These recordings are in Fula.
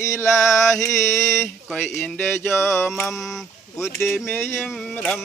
ilahi koy inde jomam buddi mi yimram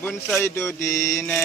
bun saydu diine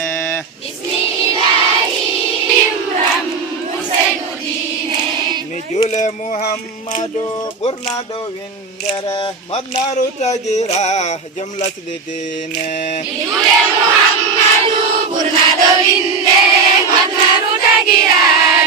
bismillahi yimram bun saydu diine mi jule muhammadu ɓurnaɗo windere modnaru tagira jom lasli diine mi jule muhammadu ɓurnaɗo windere modnaru tagira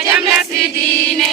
jom lasli diine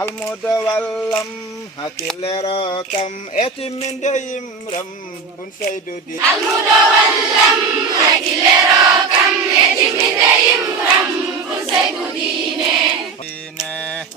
almudo wallam hakkilero kam etimminde yimram bun saydu diine almudo wallam hakkilero kam etimminde yimram bun saydu diine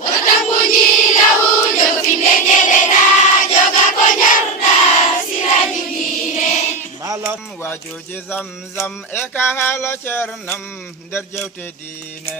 wotakuji lahu jofinde jeɗeɗa joga ko jarɗa siraji diine malam wajuji zamzam e ka haala ceernam nder jewte diine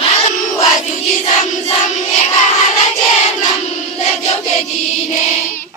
malam wajuji zamzam e ka haala ceernam nder jewte diine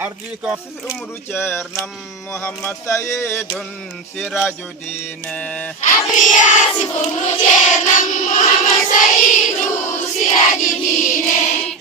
ardi ko umru ceernam muhammad sayidun siraju diine abriya sifumru ceernam muhammad sayidu siraji diine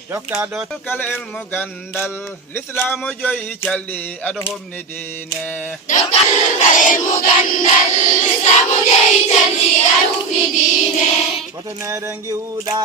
jokkaɗo kal ilmu gandal l'islamu joyi calli aɗa homni diine dokkal kal ilmu gandal l'islamu joyi calli aɗa hufni diine kotonere giwɗa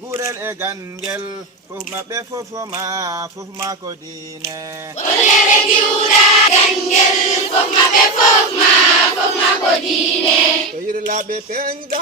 gurel e gangel fof maɓɓe fof ma ko diine kotonere giwɗa gangel fof maɓɓe fof ma ko diine to yirlaɓe peñɗa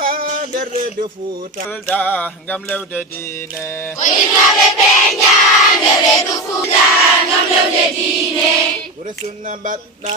nder redu fuutalɗa gam lewde diine ko yirlaɓe peñɗa nder redu fuuta gam lewde diine ɓure sunna mbaɗɗa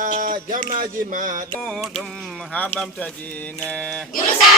jamaji maɗa ɗum ha ɓamta diine yurusa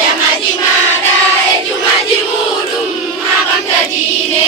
jamaji maɗa e jumaji muɗum ha ɓamta diine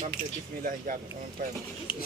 ɓamte bismillahi jaɓa on payma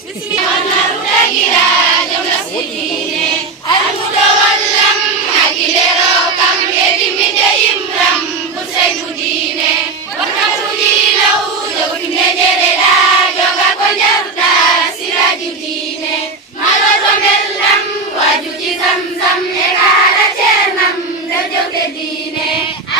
bismillahi tagira jom lasli diine almudo wallam hakkilero kam e timminde yimram bun saydu diine wontatuji law jofinde jeɗeɗa joga ko jarɗa siraji diine maloto belɗam wajuji zamzam e kaala ceernam nder jewte diine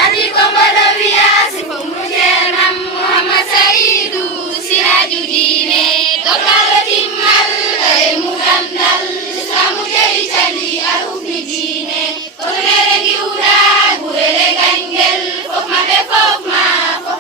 adi ko mboɗo wiya sifomru ceernam muhammad saidu siraju diine dokkalo timmal elmu gandal islamu jeyi cali alhufni diine kotonere giwɗa gurele gangel fof maɓɓe fof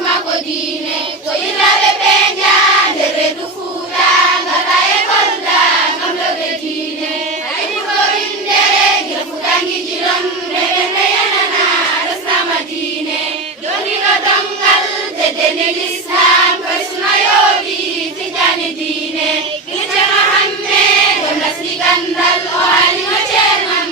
ma ko diine to yirlaɓe peña nder redu fuuta gaɗa e kolda gam lewde diine hayɓuɗo windere gila futangiji ɗon reɓende yanana resnama diine donino dongal teddene l'islam koye suna yooɓi tijani diine gilceno hamme ɗon lasli gandal o haalino ceernam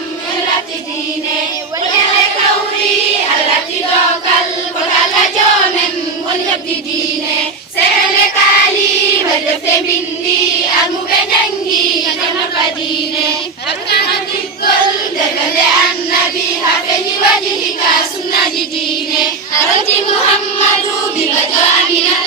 en latti diine wonere kawri allatti dokal koto allah jomen woni heɓdi diine seende kaali ɓe defte bindi almuɓe jangi janotba diine harkano diggol nder ɓerde annabi ha feñi waji hika sunnaji diine aronti muhammadu bigajo aminata